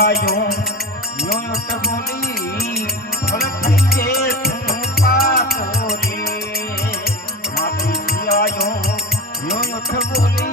आयो यूं उठ बोली फल खाइजे तू पाको रे माटी आयो यूं उठ बोली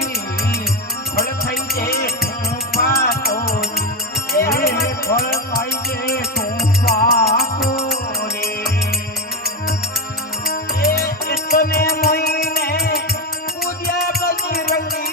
फल खाइजे तू पाको रे फल खाइजे तू पाको रे इतने महीने पूजा बजरंगी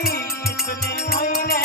इतने महीने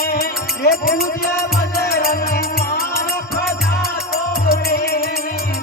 ये पूजा बजरंगी मार फदा तो रे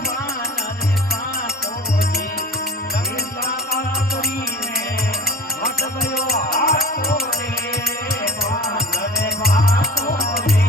मानर पातो रे लंका नगरी में हट गयो हाथो रे मानर पातो रे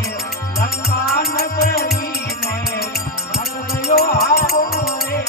लंका नगरी में हट गयो हाथो रे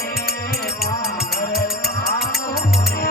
मानर पातो रे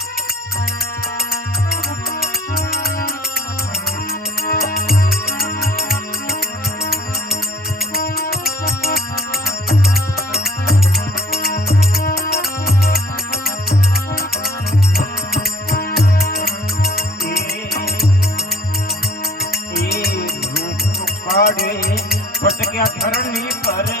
पटक्या धरणी परे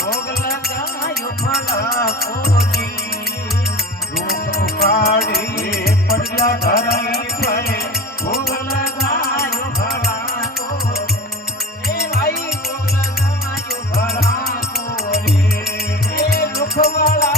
भोग लगायो भला कोजी रूप उकाड़ी पटक्या धरणी परे भोग लगायो भला को ए भाई भोग लगायो भला को रे ए दुखवाला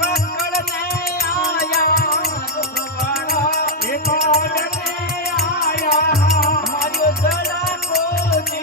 पकड़ने आया दुखवाला ए पकड़ने आया हमारो जड़ा को जी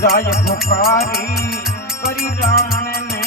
जाय पुकारी करी रावण ने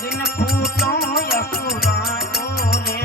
दिन फूटो असुरा को रे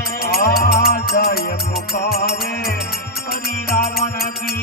जाय पुकारे करी रावण की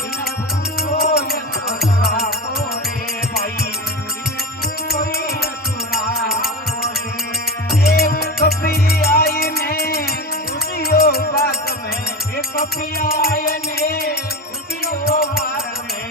दिन फूटो असुरा को रे भाई दिन फूटो असुरा को रे एक कपी आई ने खुशियों बात में एक कपी आई ने खुशियों बात में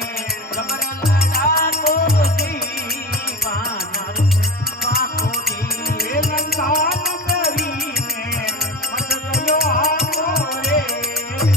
लबर लड़ा को दीवाना पाको दी लंका नगरी में मत गयो आको रे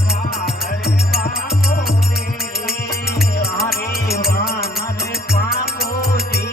वानर पाको रे आरे वानर पाको दी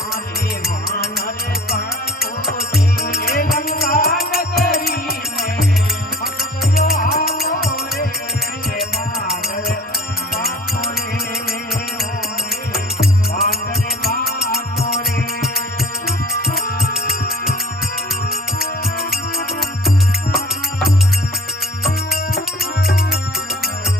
आरे वानर पाको दी लंका नगरी में मत गयो आको रे वानर पाको रे वानर पाको रे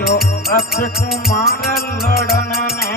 जो अक्ष कुमार लड़न ने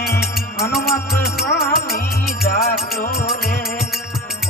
हनुमत स्वामी जातो रे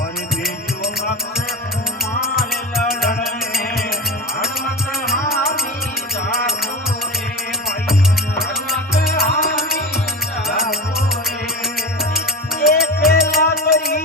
और जो अक्षय कुमार लड़न ने हनुमत स्वामी जातो रे भाई हनुमत स्वामी जातो रे एक लागरी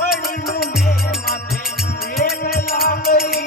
पड़ी मुने माथे एक लागरी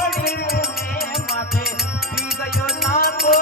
पड़ी मुने माथे पी गयो ना को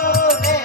रे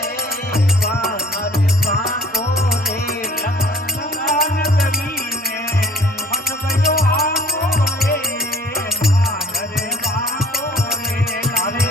वानर पाको रे लंका नगरी में मत गयो आको रे वानर पाको रे अरे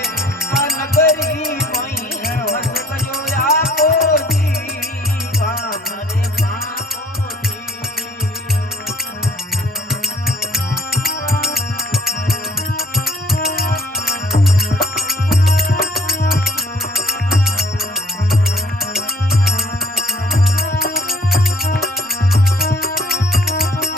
नगरी वहीं बस गयो आको जी वानर पाको जी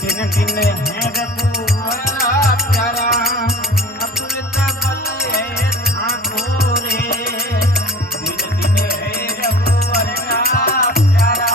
दिन दिन है रघुवरा प्यारा अतुलित बल है ठाकुरे दिन दिन है रघुवरा प्यारा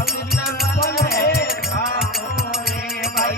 अतुलित बल है ठाकुरे भाई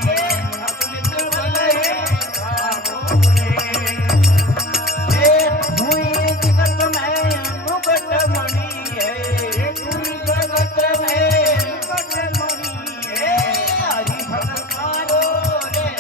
अतुलित बल है ठाकुरे हुई जगत में मुकुट मणि है हुई जगत में मुकुट मणि है हरि भगवानो रे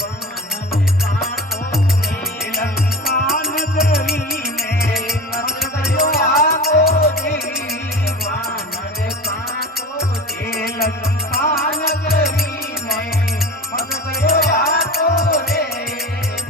वानर पाको रे लंका नगरी में मत गयो आको जी वानर पाको रे लंका नगरी में मत गयो आको रे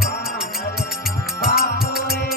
वानर पाको रे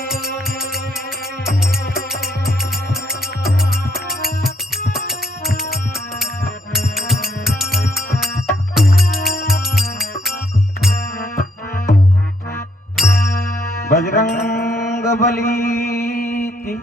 बजरंग बली की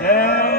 जय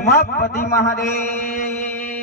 उमापति महादेव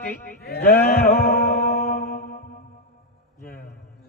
की जय हो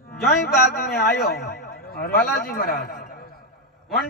जय बाग में आयो बालाजी महाराज 1